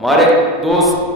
ہمارے دوست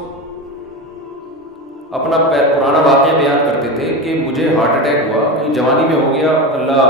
اپنا پرانا واقعہ بیان کرتے تھے کہ مجھے ہارٹ اٹیک ہوا، کہیں جوانی میں ہو گیا، اللہ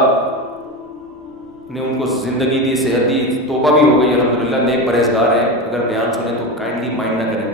نے ان کو زندگی دی، صحت دی، توبہ بھی ہو گئی الحمدللہ، نیک پرہیزگار ہیں، اگر بیان سنیں تو کائنڈلی مائنڈ نہ کریں،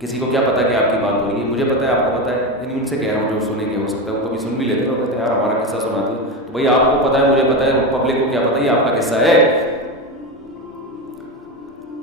کسی کو کیا پتا کہ آپ کی بات ہو رہی ہے، مجھے پتا ہے، آپ کو پتا ہے، یعنی ان سے کہہ رہا ہوں جو سنیں گے، ہو سکتا ہے وہ کبھی سن بھی لیتے ہیں اور کہتے ہیں یار ہمارا قصہ سنا دیا، تو بھائی آپ کو پتا ہے، مجھے پتا ہے، پبلک کو کیا پتا ہے، یہ آپ کا قصہ ہے۔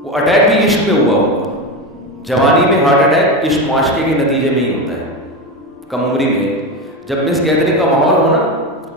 وہ اٹیک بھی عشق میں ہوا ہوگا، جوانی میں ہارٹ اٹیک عشق معاشقے کے نتیجے میں ہی ہوتا ہے، کم عمری میں جب مس گیدرنگ کا ماحول ہونا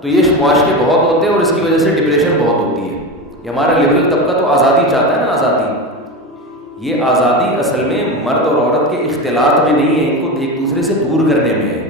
تو یہ عشق معاشقے بہت ہوتے ہیں اور اس کی وجہ سے ڈپریشن بہت ہوتی ہے۔ یہ ہمارا لبرل طبقہ تو آزادی چاہتا ہے نا، آزادی، یہ آزادی اصل میں مرد اور عورت کے اختلاط میں نہیں ہے، ان کو ایک دوسرے سے دور کرنے میں ہے،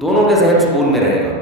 دونوں کے ذہن سکون میں رہے گا۔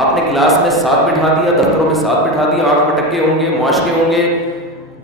آپ نے کلاس میں ساتھ بٹھا دیا، دفتروں میں ساتھ بٹھا دیا، آنکھ پٹکے ہوں گے، معاشقے ہوں گے،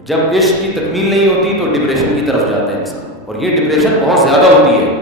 جب عشق کی تکمیل نہیں ہوتی تو ڈپریشن کی طرف جاتا ہے انسان، اور یہ ڈپریشن بہت زیادہ ہوتی ہے۔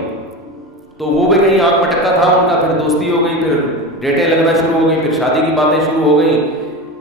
تو وہ بھی کہیں آنکھ پٹکا تھا ان کا، پھر دوستی ہو گئی، پھر ڈیٹیں لگنا شروع ہو گئی، پھر شادی کی باتیں شروع ہو گئیں،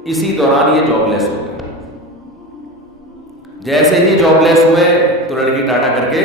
اسی دوران یہ جاب لیس ہو گئے۔ جیسے ہی جاب لیس ہوئے تو لڑکی ٹاٹا کر کے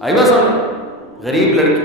آئی بس، غریب لڑکی،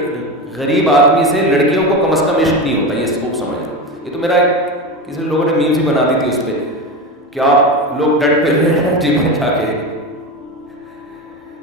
غریب آدمی سے لڑکیوں کو کم از کم عشق نہیں ہوتا، یہ اس کو سمجھ لو۔ یہ تو میرا کسی لوگوں نے میم سی بنا دی تھی اس پہ، کیا لوگ ڈٹ پہ جم میں جا کے،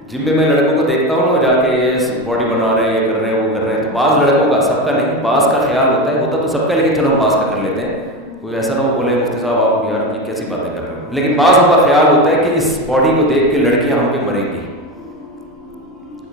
جم میں میں لڑکوں کو دیکھتا ہوں نا جا کے یہ باڈی بنا رہے ہیں، یہ کر رہے ہیں، وہ کر رہے ہیں، تو بعض لڑکوں کا، سب کا نہیں، بعض کا خیال ہوتا ہے، ہوتا تو سب کا، لیکن چلو ہم بعض کا کر لیتے ہیں، کوئی ایسا نہ ہو بولے مفتی صاحب آپ یار یہ کیسی باتیں کر رہے ہیں، لیکن بعض کا خیال ہوتا ہے کہ اس باڈی کو دیکھ کے لڑکیاں ہم پہ مریں گی،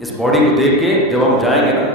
اس باڈی کو دیکھ کے جب ہم جائیں گے نا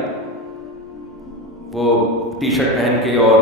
وہ ٹی شرٹ پہن کے اور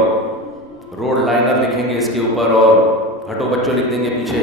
روڈ لائنر لکھیں گے اس کے اوپر اور ہٹو بچوں لکھ دیں گے پیچھے،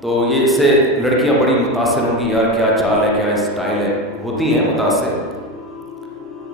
تو یہ اس سے لڑکیاں بڑی متاثر ہوں گی، یار کیا چال ہے، کیا اسٹائل ہے، ہوتی ہیں متاثر،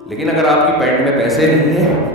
لیکن اگر آپ کی پینٹ میں پیسے نہیں ہیں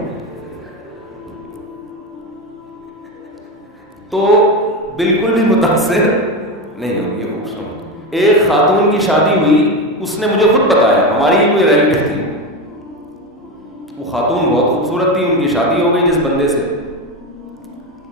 تو بالکل بھی متاثر نہیں ہوگی۔ خوبصورت ایک خاتون کی شادی ہوئی، اس نے مجھے خود بتایا، ہماری ہی کوئی ریلیٹو تھی، وہ خاتون بہت خوبصورت تھی، ان کی شادی ہو گئی جس بندے سے،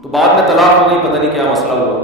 تو بعد میں طلاق ہو گئی، پتہ نہیں کیا مسئلہ ہوا،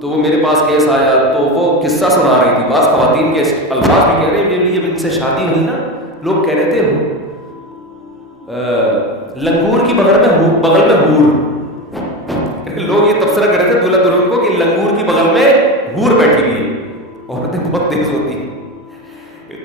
تو وہ میرے پاس کیس آیا، تو وہ قصہ سنا رہی تھی، بعض خواتین کے الفاظ بھی کہہ رہے ہیں، جب ان سے شادی ہوئی نا، لوگ کہہ رہے تھے لنگور کی بغل میں ہور، لوگ یہ تبصرہ کر رہے تھے دلہا دلہن کو کہ لنگور کی بغل میں ہور بیٹھی ہوئی، عورتیں بہت تیز ہوتی ہیں،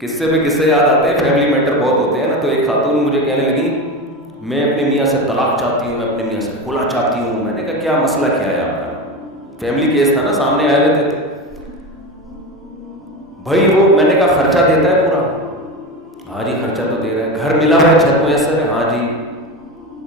قصے پہ قصے یاد آتے ہیں، فیملی میٹر بہت ہوتے ہیں نا۔ تو ایک خاتون مجھے کہنے لگی میں اپنے میاں سے طلاق چاہتی ہوں، میں اپنے میاں سے کھلا چاہتی ہوں۔ میں نے کہا کیا مسئلہ کیا ہے آپ کا؟ فیملی کیس تھا نا، سامنے آئے ہوئے تھے بھائی، وہ میں نے کہا خرچہ دیتا ہے پورا؟ ہاں جی خرچہ تو دے رہا ہے۔ گھر ملا ہے، چھت میسر ہے؟ ہاں جی۔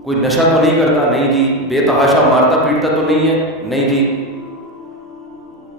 کوئی نشہ تو نہیں کرتا؟ نہیں جی۔ بے تحاشا مارتا پیٹتا تو نہیں ہے؟ نہیں جی۔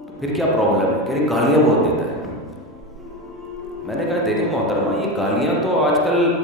تو پھر کیا پرابلم ہے؟ کہہ رہی گالیاں بہت دیتا ہے۔ میں نے کہا دیکھیں محترمہ، یہ گالیاں تو آج کل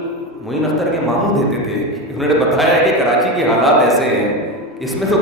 معین اختر کے ماموں دیتے تھے، انہوں نے بتایا کہ کراچی کے حالات ایسے ہیں، اس میں تو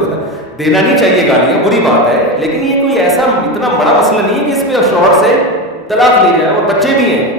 دینا نہیں چاہیے گالیاں، بری بات ہے، لیکن یہ کوئی ایسا اتنا بڑا مسئلہ نہیں ہے کہ اس پہ شوہر سے طلاق لی جائے، اور بچے بھی ہیں۔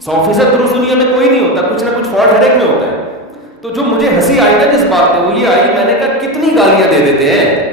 100% درست دنیا میں کوئی نہیں ہوتا، کچھ نہ کچھ فالٹ ہر ایک میں ہوتا ہے۔ تو جو مجھے ہنسی آئی نا جس بات پہ، وہ یہ آئی، میں نے کہا کتنی گالیاں دے دیتے ہیں۔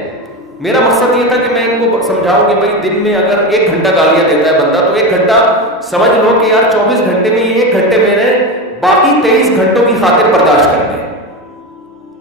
میرا مقصد یہ تھا کہ میں ان کو سمجھاؤں کہ بھائی دن میں اگر 1 گھنٹہ گالیاں دیتا ہے بندہ، تو 1 گھنٹہ سمجھ لو کہ یار 24 گھنٹے میں یہ 1 گھنٹے میں نے باقی 23 گھنٹوں کی خاطر برداشت کرنے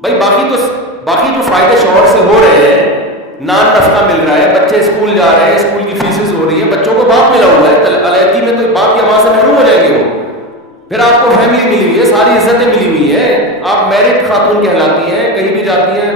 بھائی، باقی جو فائدے شوہر سے ہو رہے ہیں، نان نفقہ مل رہا ہے، بچے اسکول جا رہے ہیں، اسکول کی فیسز ہو رہی ہے، بچوں کو باپ ملا ہوا ہے، علیحدگی میں تو باپ کی آواز سے محروم ہو جائیں گے وہ، پھر آپ کو فیملی ملی ہوئی ہے، ساری عزتیں ملی ہوئی ہیں، آپ میرڈ خاتون کہلاتی ہیں، کہیں بھی جاتی ہیں،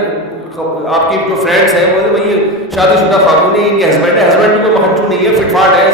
آپ کی جو فرینڈس ہیں وہ بھائی شادی شدہ خاتون ہے، ان کے ہسبینڈ ہے، ہسبینڈ بھی کوئی مہنچو نہیں ہے، فٹ فاٹ ہے،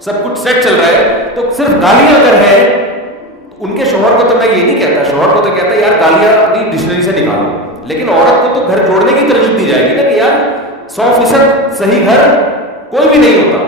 سب کچھ سیٹ چل رہا ہے، تو صرف گالیاں اگر ہے ان کے شوہر کو، تو میں یہ نہیں کہتا، شوہر کو تو کہتا ہے یار گالیاں اپنی ڈکشنری سے نکالو، لیکن عورت کو تو گھر جوڑنے کی ترغیب دی جائے گی نا کہ یار 100% صحیح گھر کوئی بھی نہیں ہوتا۔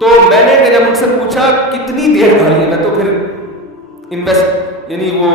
تو میں نے جب ان سے پوچھا کتنی دیر گالیاں، میں تو پھر یعنی وہ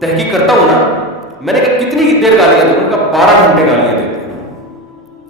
تحقیق کرتا ہوں نا، میں نے کہا کتنی دیر گالیاں دیں؟ ان کا 12 گھنٹے گالیاں دیتے ہیں۔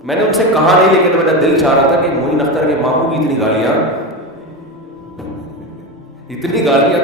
میں نے ان سے کہا نہیں، لیکن میرا دل چاہ رہا تھا کہ معین اختر کے ماموں کی اتنی گالیاں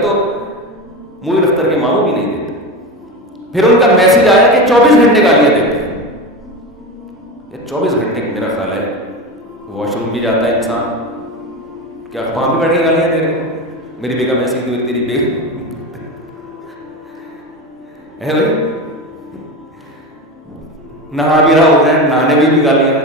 تو معین اختر کے ماموں بھی نہیں دیتے۔ پھر ان کا میسج آیا کہ 24 گھنٹے گالیاں دیتے ہیں۔ 24 گھنٹے میرا خیال ہے واش روم بھی جاتا ہے انسان، کیا وہاں بھی بیٹھ کے گالیاں دے رہے ہیں؟ میری بیگم ایسی تھی، تیری بیگم ہے بھائی، نہا بھی رہا ہوتا ہے، نہانے میں بھی گالیاں،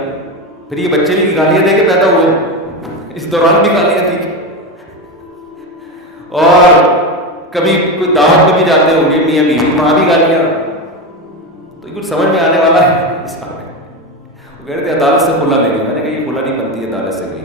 پھر یہ بچے بھی گالیاں دے کے پیدا ہوئے، اس دوران بھی گالیاں دی، اور کبھی کوئی دعوت میں بھی جاتے ہوں گے میاں بیوی، وہاں بھی گالیاں، تو یہ کچھ سمجھ میں آنے والا ہے حساب ہے۔ وہ کہہ رہے تھے عدالت سے کھلا لے گا، میں نے کہا یہ کھلا نہیں بنتی ہے عدالت سے کوئی،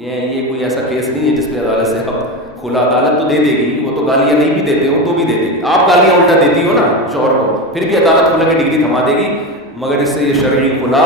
یہ کوئی ایسا کیس نہیں ہے جس پہ عدالت سے اب کھلا، عدالت تو دے دے گی، وہ تو گالیاں نہیں بھی دیتے ہو تو بھی دے دے گی، آپ گالیاں الٹا دیتی ہو نا شوہر کو، پھر بھی عدالت کھلا کے ڈگری تھما دے گی، مگر اس سے یہ شرعی کھلا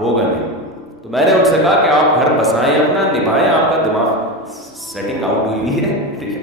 ہوگا نہیں۔ تو میں نے ان سے کہا کہ آپ گھر بسائیں اپنا، نبھائیں، آپ کا دماغ سیٹنگ آؤٹ ہوئی ہے، ٹھیک ہے،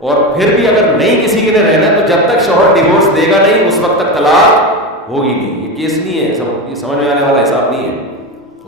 اور پھر بھی اگر نہیں کسی کے لیے رہنا تو جب تک شوہر ڈیورس دے گا نہیں اس وقت تک طلاق ہوگی نہیں۔ یہ کیس نہیں ہے، یہ سمجھ میں آنے والا حساب نہیں ہے،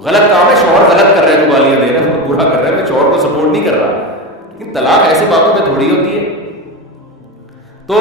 غلط کام ہے، شوہر غلط کر رہا ہے تو گالیاں دے رہا ہے، برا کر رہا ہے، میں شوہر کو سپورٹ نہیں کر رہا، لیکن طلاق ایسی باتوں پہ تھوڑی ہوتی ہے۔ تو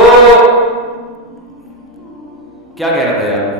کیا کہہ رہا تھا یار،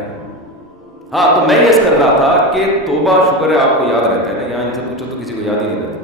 ہاں تو میں یہ کر رہا تھا کہ توبہ، شکر ہے آپ کو یاد رہتا ہے نا، یہاں ان سے پوچھو تو کسی کو یاد ہی نہیں رہتا۔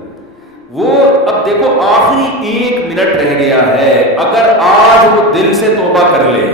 وہ اب دیکھو آخری 1 منٹ رہ گیا ہے، اگر آج وہ دل سے توبہ کر لے،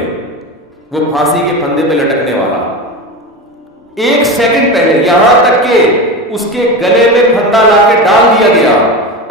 وہ پھانسی کے پھندے پہ لٹکنے والا 1 سیکنڈ پہلے، یہاں تک کہ اس کے گلے میں پھندا لا کے ڈال دیا گیا،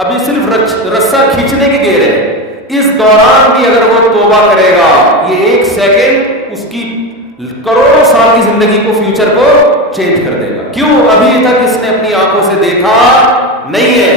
ابھی صرف رسا کھینچنے کی دیر ہے، اس دوران بھی اگر وہ توبہ کرے گا، یہ 1 سیکنڈ اس کی کروڑوں سال کی زندگی کو، فیوچر کو چینج کر دے گا۔ کیوں؟ ابھی تک اس نے اپنی آنکھوں سے دیکھا نہیں ہے،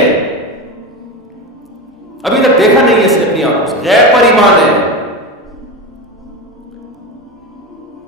ابھی تک دیکھا نہیں ہے اس نے اپنی آنکھوں سے، غیب پر ایمان ہے۔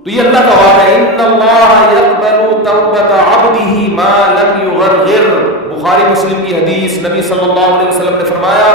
تو یہ اللہ کا وعدہ ہے، ان اللہ یقبل توبۃ عبدہ ما لم یغرغر، بخاری مسلم کی حدیث، نبی صلی اللہ علیہ وسلم نے فرمایا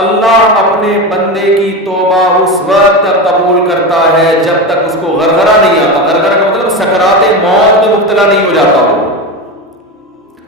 اللہ اپنے بندے کی توبہ اس وقت تک قبول کرتا ہے جب تک اس کو غرغرہ نہیں آتا۔ غرغرہ کا مطلب سکرات موت میں مبتلا نہیں ہو جاتا ہو،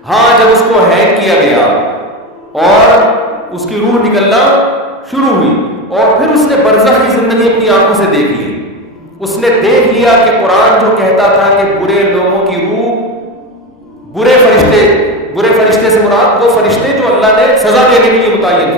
ہاں جب اس کو ہینگ کیا گیا اور اس کی روح نکلنا شروع ہوئی، اور پھر اس نے برزخ کی زندگی اپنی آنکھوں سے دیکھ لی، اس نے دیکھ لیا کہ قرآن جو کہتا تھا کہ برے لوگوں کی روح، برے فرشتے سے مراد وہ فرشتے جو اللہ نے سزا دینے کے لیے متعین،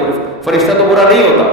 فرشتہ تو برا نہیں ہوتا،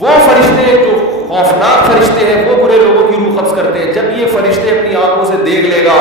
وہ فرشتے جو خوفناک فرشتے ہیں وہ برے لوگوں کی روح قبض کرتے ہیں۔ جب یہ فرشتے اپنی آنکھوں سے دیکھ لے گا،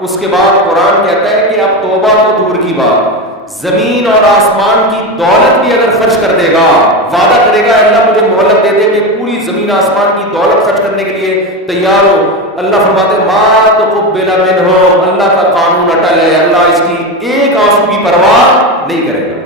اس کے بعد قرآن کہتا ہے کہ اب توبہ تو دور کی بات، زمین اور آسمان کی دولت بھی اگر خرچ کر دے گا، وعدہ کرے گا اللہ مجھے مہلت دے دے کہ پوری زمین آسمان کی دولت خرچ کرنے کے لیے تیار ہو، اللہ فرماتے ما تقبل منہ، اللہ کا قانون اٹل ہے، اللہ اس کی ایک آنسو کی پرواہ نہیں کرے گا،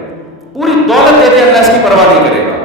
پوری دولت دے دے اللہ اس کی پرواہ نہیں کرے گا۔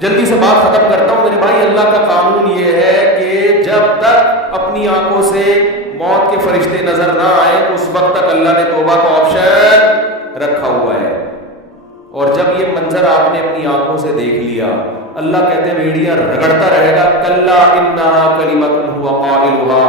جلدی سے بات ختم کرتا ہوں میرے بھائی، اللہ کا قانون یہ ہے کہ جب تک اپنی آنکھوں سے موت کے فرشتے نظر نہ آئے اس وقت تک اللہ نے توبہ کا آپشن رکھا ہوا ہے، اور جب یہ منظر آپ نے اپنی آنکھوں سے دیکھ لیا، اللہ کہتے ہیں بھیڑیاں رگڑتا رہے گا، کلا انہا کلمۃ ہوا قائلھا،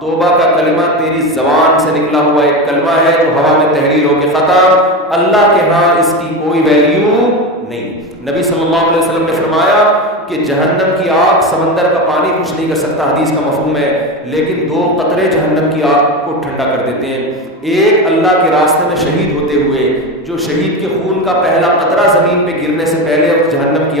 توبہ کا کلمہ تیری زبان سے نکلا ہوا ایک کلمہ ہے جو ہوا میں تحریر ہو کے ختم، اللہ کے ہاں اس کی کوئی ویلیو نہیں۔ نبی صلی اللہ علیہ وسلم نے فرمایا کہ جہنم کی آگ سمندر کا پانی کچھ نہیں کر سکتا، حدیث کا مفہوم ہے، لیکن 2 قطرے جہنم کی آگ کو ٹھنڈا کر دیتے ہیں، ایک اللہ کے راستے میں شہید ہوتے ہوئے، جو شہید کے خون کا پہلا قطرہ زمین پہ گرنے سے پہلے جہنم کی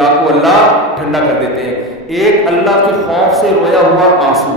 آگ کو اللہ ٹھنڈا کر دیتے ہیں، ایک اللہ کے خوف سے رویا ہوا آنسو۔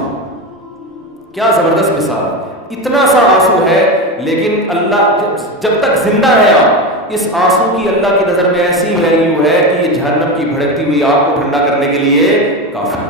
کیا زبردست مثال، اتنا سا آنسو ہے لیکن اللہ جب تک زندہ ہے آپ، اس آنسو کی اللہ کی نظر میں ایسی ویلیو ہے کہ یہ جہنم کی بھڑکتی ہوئی آگ کو ٹھنڈا کرنے کے لیے کافی ہے۔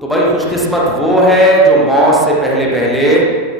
تو بھائی خوش قسمت وہ ہے جو موت سے پہلے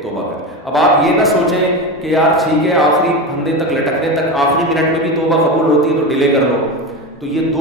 توبہ کرے۔ اب آپ یہ نہ سوچیں کہ یار ٹھیک ہے آخری پھندے تک لٹکنے تک آخری منٹ میں بھی توبہ قبول ہوتی ہے تو ڈیلے کر لو، تو یہ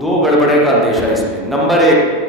دو گڑبڑے کا اندیشہ ہے اس میں۔ نمبر 1،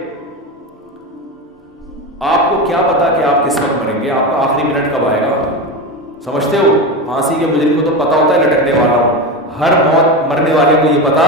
آپ کو کیا پتا کہ آپ کس وقت مریں گے، آپ کا آخری منٹ کب آئے گا؟ سمجھتے ہو؟ پھانسی کے مجرم کو تو پتا ہوتا ہے لٹکنے والا ہوں، ہر موت مرنے والے کو یہ پتا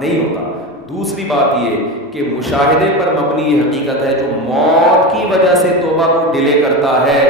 نہیں ہوتا۔ دوسری بات یہ کہ مشاہدے پر مبنی یہ حقیقت ہے، جو موت کی وجہ سے توبہ کو ڈیلے کرتا ہے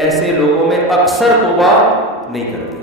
ایسے لوگوں میں اکثر توبہ نہیں کرتے۔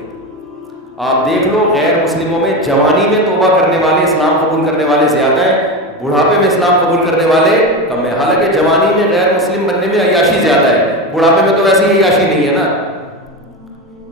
آپ دیکھ لو غیر مسلموں میں جوانی میں توبہ کرنے والے، اسلام قبول کرنے والے زیادہ ہیں، بڑھاپے میں اسلام قبول کرنے والے کم ہیں۔ حالانکہ جوانی میں غیر مسلم بننے میں عیاشی زیادہ ہے، بڑھاپے میں تو ویسے ہی عیاشی نہیں ہے نا،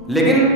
لیکن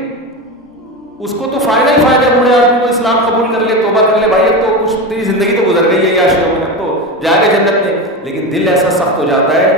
اس کو تو فائدہ ہی فائدہ ہے، بوڑھے آدمی کو اسلام قبول کر لے، توبہ کر لے، بھائی اب تو کچھ تیری زندگی تو گزر گئی ہے عیاشیوں میں، اب تو جائے گا جنت میں، لیکن دل ایسا سخت ہو جاتا ہے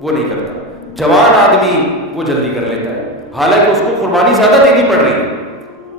وہ نہیں کرتا۔ جوان آدمی وہ جلدی کر لیتا ہے، حالانکہ اس کو قربانی زیادہ دینی پڑ رہی ہے۔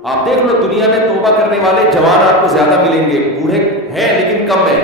آپ دیکھ لو دنیا میں توبہ کرنے والے جوان آپ کو زیادہ ملیں گے، بوڑھے ہیں لیکن کم ہیں۔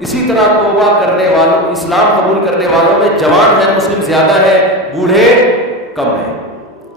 اسی طرح توبہ کرنے والوں، اسلام قبول کرنے والوں میں جوان ہے مسلم زیادہ ہے، بوڑھے کم ہیں۔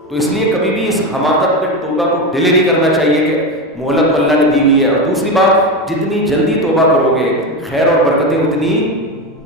تو اس لیے کبھی بھی اس حماقت پہ توبہ کو ڈیلے نہیں کرنا چاہیے کہ مہلت تو اللہ نے دی ہوئی ہے۔ اور دوسری بات، جتنی جلدی توبہ کرو گے خیر اور برکتیں اتنی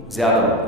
زیادہ ہوں گی،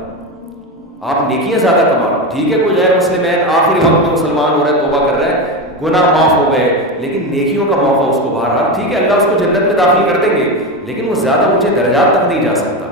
آپ نیکیاں زیادہ کما لو۔ ٹھیک ہے کوئی غیر مسلم ہے آخری وقت میں مسلمان ہو رہا ہے، توبہ کر رہا ہے، گناہ معاف ہو گئے، لیکن نیکیوں کا موقع اس کو بہرحال، ٹھیک ہے اللہ اس کو جنت میں داخل کر دیں گے، لیکن وہ زیادہ اونچے درجات تک نہیں جا سکتا۔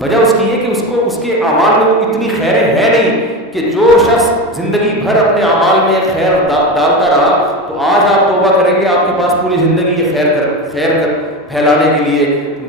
وجہ اس کی ہے کہ اس کو اس کے اعمال میں اتنی خیریں ہیں نہیں کہ جو شخص زندگی بھر اپنے اعمال میں خیر ڈالتا رہا، تو آج آپ توبہ کریں گے آپ کے پاس پوری زندگی یہ خیر پھیلانے کے لیے،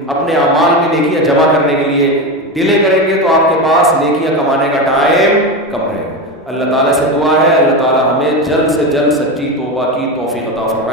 اپنے اعمال میں نیکیاں جمع کرنے کے لیے ڈیلے کریں گے تو آپ کے پاس نیکیاں کمانے کا ٹائم کم رہے گا۔ اللہ تعالیٰ سے دعا ہے اللہ تعالیٰ ہمیں جلد سے جلد سچی توبہ کی توفیق عطا فرمائے۔